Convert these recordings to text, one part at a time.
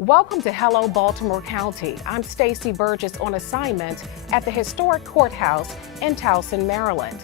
Welcome to Hello Baltimore County. I'm Stacy Burgess on assignment at the historic courthouse in Towson, Maryland.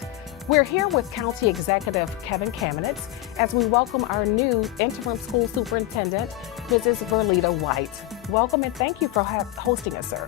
We're here with County Executive Kevin Kamenetz as we welcome our new Interim School Superintendent, Mrs. Verletta White. Welcome and thank you for hosting us, sir.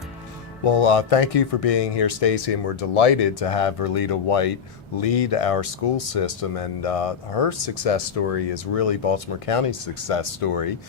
Well, thank you for being here, Stacy, and we're delighted to have Verletta White lead our school system, and her success story is really Baltimore County's success story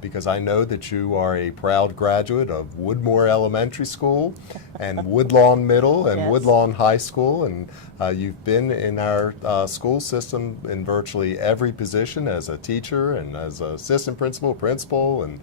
because I know that you are a proud graduate of Woodmore Elementary School and Woodlawn Middle and Yes. Woodlawn High School, and you've been in our school system in virtually every position as a teacher and as an assistant principal, and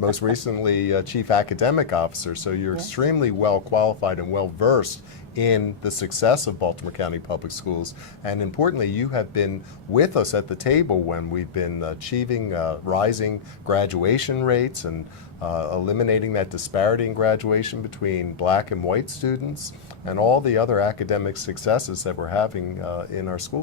most recently chief academic officer. So you're extremely well qualified and well versed in the success of Baltimore County Public Schools, and importantly, you have been with us at the table when we've been achieving rising graduation rates and eliminating that disparity in graduation between black and white students and all the other academic successes that we're having in our school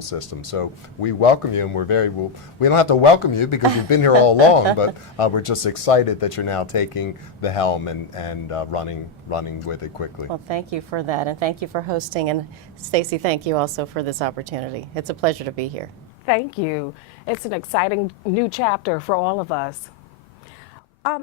system. So we welcome you, and we don't have to welcome you because you've been here all along, but we're just excited that you're now taking the helm and running with it quickly. Well, thank you for that, and thank you for hosting. And Stacy, thank you also for this opportunity. It's a pleasure to be here. Thank you. It's an exciting new chapter for all of us.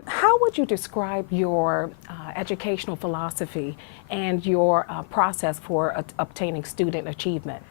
How would you describe your educational philosophy and your process for obtaining student achievement?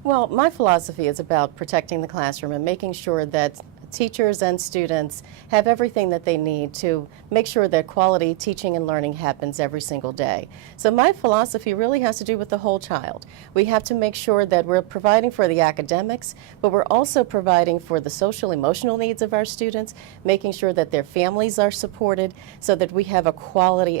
Well, my philosophy is about protecting the classroom and making sure that teachers and students have everything that they need to make sure that quality teaching and learning happens every single day. So my philosophy really has to do with the whole child. We have to make sure that we're providing for the academics, but we're also providing for the social emotional needs of our students, making sure that their families are supported so that we have a quality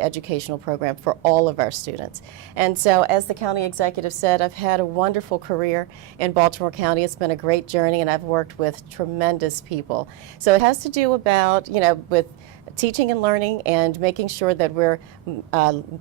educational program for all of our students. And so as the county executive said, I've had a wonderful career in Baltimore County. It's been a great journey, and I've worked with tremendous people. So it has to do about, with teaching and learning and making sure that we're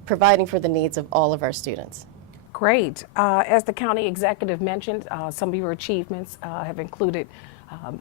providing for the needs of all of our students. Great. As the county executive mentioned, some of your achievements have included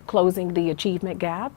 closing the achievement gap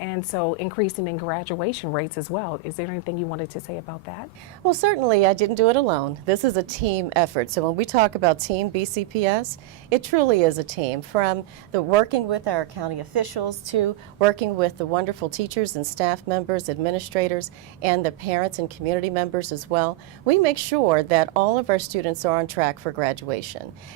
and so increasing in graduation rates as well. Is there anything you wanted to say about that? Well, certainly I didn't do it alone. This is a team effort. So when we talk about Team BCPS, it truly is a team, from the working with our county officials to working with the wonderful teachers and staff members, administrators, and the parents and community members as well. We make sure that all of our students are on track for graduation.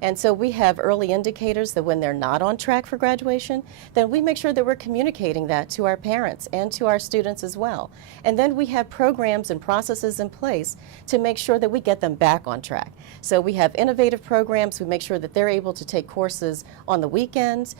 And so we have early indicators that when they're not on track for graduation, then we make sure that we're communicating that to our parents and to our students as well. And then we have programs and processes in place to make sure that we get them back on track. So we have innovative programs. We make sure that they're able to take courses on the weekends,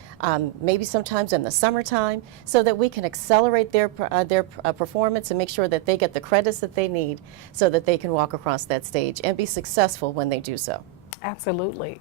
maybe sometimes in the summertime, so that we can accelerate their performance and make sure that they get the credits that they need so that they can walk across that stage and be successful when they do so. Absolutely.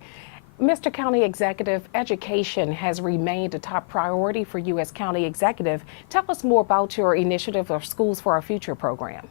Mr. County Executive, education has remained a top priority for you as County Executive. Tell us more about your initiative of Schools for Our Future program.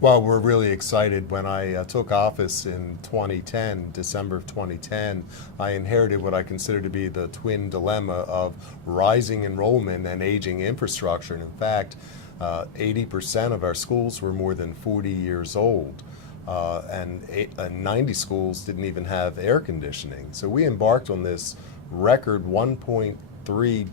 Well, we're really excited. When I took office in 2010, December of 2010, I inherited what I consider to be the twin dilemma of rising enrollment and aging infrastructure. And in fact, 80% of our schools were more than 40 years old. And 90 schools didn't even have air conditioning. So we embarked on this record $1.3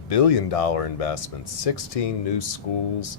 billion investment, 16 new schools,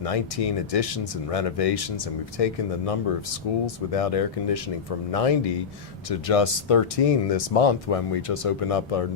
19 additions and renovations, and we've taken the number of schools without air conditioning from 90 to just 13 this month when we just opened up our,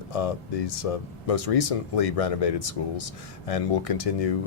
these most recently renovated schools, and we'll continue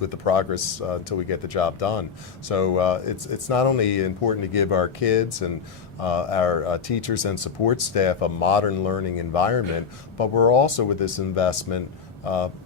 with the progress until we get the job done. So it's not only important to give our kids and our teachers and support staff a modern learning environment, but we're also, with this investment,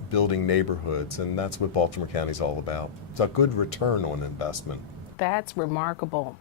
building neighborhoods, and that's what Baltimore County is all about. It's a good return on investment. That's remarkable.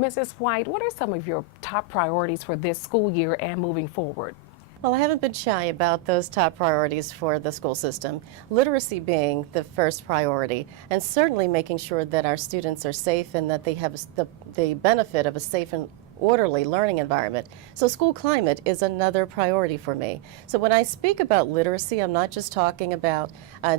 Mrs. White, what are some of your top priorities for this school year and moving forward? Well, I haven't been shy about those top priorities for the school system, literacy being the first priority, and certainly making sure that our students are safe and that they have the benefit of a safe orderly learning environment. So school climate is another priority for me. So when I speak about literacy, I'm not just talking about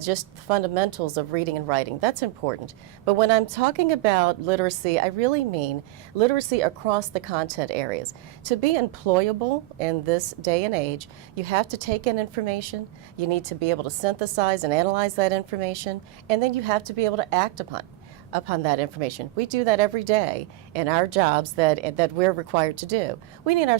just the fundamentals of reading and writing. That's important. But when I'm talking about literacy, I really mean literacy across the content areas. To be employable in this day and age, you have to take in information, you need to be able to synthesize and analyze that information, and then you have to be able to act upon that information. We do that every day in our jobs that we're required to do. We need our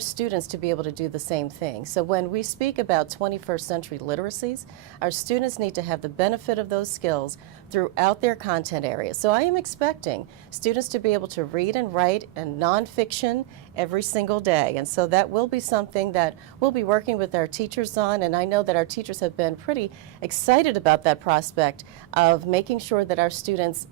students to be able to do the same thing. So when we speak about 21st century literacies, our students need to have the benefit of those skills throughout their content areas. So I am expecting students to be able to read and write and nonfiction every single day. And so that will be something that we'll be working with our teachers on, and I know that our teachers have been pretty excited about that prospect of making sure that our students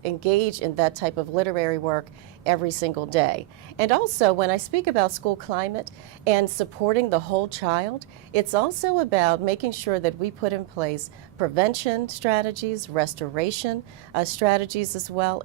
engage in that type of literary work every single day. And also, when I speak about school climate and supporting the whole child, it's also about making sure that we put in place prevention strategies, restoration strategies as well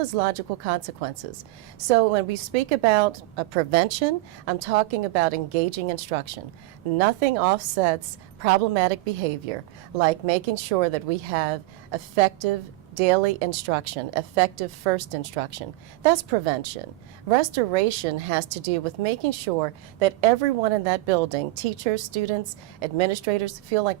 as logical consequences. So when we speak about prevention, I'm talking about engaging instruction. Nothing offsets problematic behavior like making sure that we have effective daily instruction, effective first instruction. That's prevention. Restoration has to do with making sure that everyone in that building, teachers, students, administrators, feel like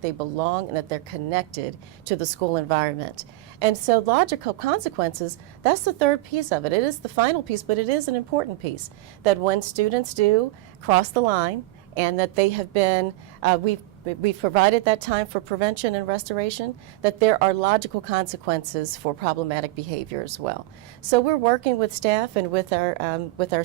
they belong and that they're connected to the school environment. And so logical consequences, that's the third piece of it. It is the final piece, but it is an important piece, that when students do cross the line and that they have been, we've provided that time for prevention and restoration, that there are logical consequences for problematic behavior as well. So we're working with staff and with our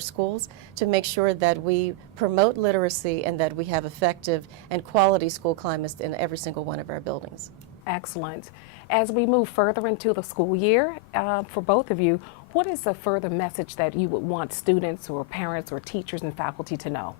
schools to make sure that we promote literacy and that we have effective and quality school climates in every single one of our buildings. Excellent. As we move further into the school year, for both of you, what is a further message that you would want students or parents or teachers and faculty to know?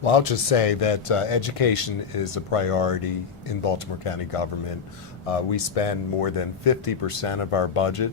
Well, I'll just say that education is a priority in Baltimore County government. We spend more than 50% of our budget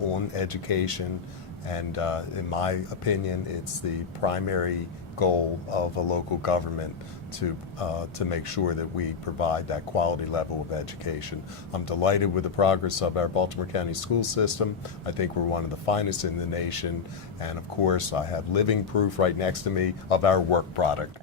on education, and in my opinion, it's the primary goal of a local government to make sure that we provide that quality level of education. I'm delighted with the progress of our Baltimore County school system. I think we're one of the finest in the nation, and of course I have living proof right next to me of our work product.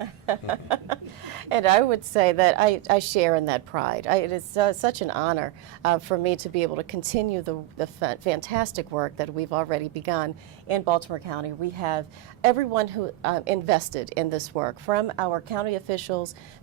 And I would say that I share in that pride. It is such an honor for me to be able to continue the fantastic work that we've already begun in Baltimore County. We have everyone who invested in this work, from our county officials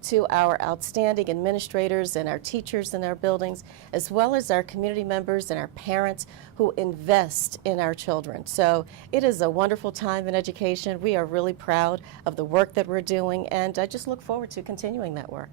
to our outstanding administrators and our teachers in our buildings, as well as our community members and our parents who invest in our children. So it is a wonderful time in education. We are really proud of the work that we're doing, and I just look forward to continuing that work.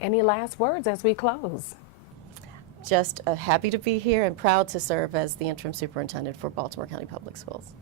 Any last words as we close? Just happy to be here and proud to serve as the Interim Superintendent for Baltimore County Public Schools.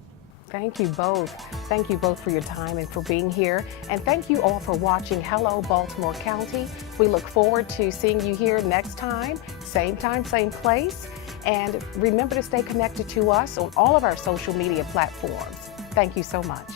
Thank you both. Thank you both for your time and for being here. And thank you all for watching Hello Baltimore County. We look forward to seeing you here next time, same place. And remember to stay connected to us on all of our social media platforms. Thank you so much.